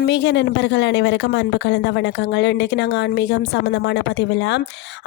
ஆன்மீக நண்பர்கள் அனைவருக்கும் அன்பு கலந்த வணக்கங்கள். இன்றைக்கு நாங்கள் ஆன்மீகம் சம்மந்தமான பதிவில்,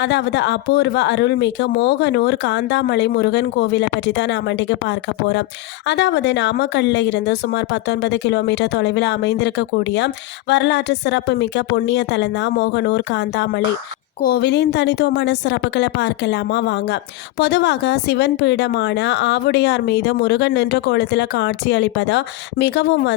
அதாவது அபூர்வ அருள்மிகு மோகனூர் காந்தாமலை முருகன் கோவிலை பற்றி தான் நாம் இன்றைக்கு பார்க்க போகிறோம். அதாவது நாமக்கல்லில் இருந்து சுமார் 19 கிலோமீட்டர் தொலைவில் அமைந்திருக்கக்கூடிய வரலாற்று சிறப்புமிக்க புண்ணிய தலம் தான் மோகனூர் காந்தாமலை கோவிலின் தனித்துவமான சிறப்புகளை பார்க்கலாமா வாங்க. பொதுவாக சிவன் பீடமான ஆவுடையார் மீது முருகன் நின்ற கோலத்தில் காட்சி அளிப்பது மிகவும்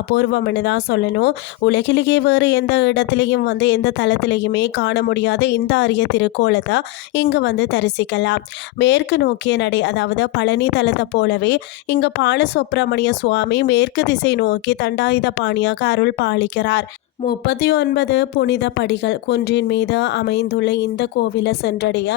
அபூர்வம்னு தான் சொல்லணும். உலகிலேயே வேறு எந்த இடத்துலையும் எந்த தளத்திலையுமே காண முடியாத இந்த அரிய திருக்கோலத்தை இங்கு தரிசிக்கலாம். மேற்கு நோக்கிய நடை, அதாவது பழனி தலத்தை போலவே இங்கு பாலசுப்பிரமணிய சுவாமி மேற்கு திசை நோக்கி தண்டாயுத பாணியாக அருள் பாலிக்கிறார். 39 புனித படிகள் குன்றின் மீது அமைந்துள்ள இந்த கோவிலை சென்றடைய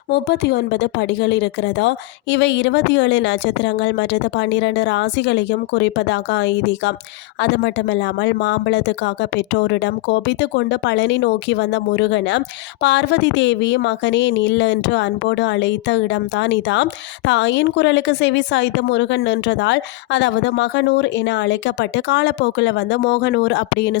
39 படிகள் இருக்கிறதோ. இவை 27 நட்சத்திரங்கள் மற்றது 12 ராசிகளையும் குறிப்பதாக ஐதீகம். அது மட்டுமல்லாமல் மாம்பழத்துக்காக பெற்றோரிடம் கோபித்து கொண்டு பழனி நோக்கி வந்த முருகனை பார்வதி தேவி மகனே நில் என்று அன்போடு அழைத்த இடம்தான் இதாம். தாயின் குரலுக்கு செவி சாய்த்த முருகன் நின்றதால் அதாவது மகனூர் என அழைக்கப்பட்டு காலப்போக்கில் மோகனூர் அப்படின்னு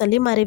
சொல்லி மருவியதாம்.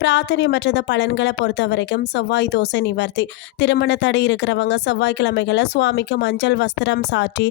பிரார்த்தனை மற்றது பலன்களை பொறுத்த வரைக்கும் செவ்வாய் தோசை நிவர்த்தி. திருமண தடை இருக்கிறவங்க செவ்வாய்க்கிழமைகளை சுவாமிக்கு மஞ்சள் வஸ்திரம் சாற்றி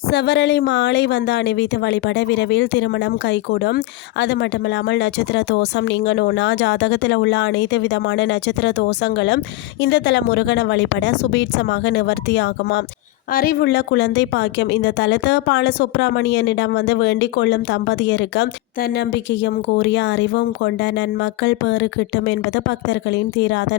செவரளி மாலை அணிவித்து வழிபட விரைவில் திருமணம் கைகூடும். அது மட்டுமில்லாமல் நட்சத்திர தோஷம் நீங்கணும்னா ஜாதகத்தில் உள்ள அனைத்து விதமான நட்சத்திர தோஷங்களும் இந்த தல முருகனை வழிபட சுபீட்சமாக நிவர்த்தியாகுமாம். அறிவுள்ள குழந்தை பாக்கியம். இந்த தலத்தை பாலசுப்பிரமணியனிடம் வேண்டிக் கொள்ளும் தம்பதியருக்கு தன்னம்பிக்கையும் கூறிய அறிவும் கொண்ட நன்மக்கள் பேறு கிட்டும் என்பது பக்தர்களின் தீராத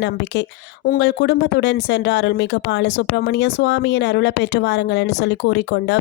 நம்பிக்கை. உங்கள் குடும்பத்துடன் சென்ற அருள்மிகு பாலசுப்பிரமணிய சுவாமியின் அருளை பெற்று வாருங்கள் என்று சொல்லி கூறிக்கொண்டு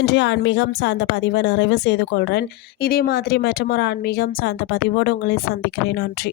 இன்றைய ஆன்மீகம் சார்ந்த பதிவை நிறைவு செய்து கொள்கிறேன். இதே மாதிரி மற்றொரு ஆன்மீகம் சார்ந்த பதிவோடு உங்களை சந்திக்கிறேன். நன்றி.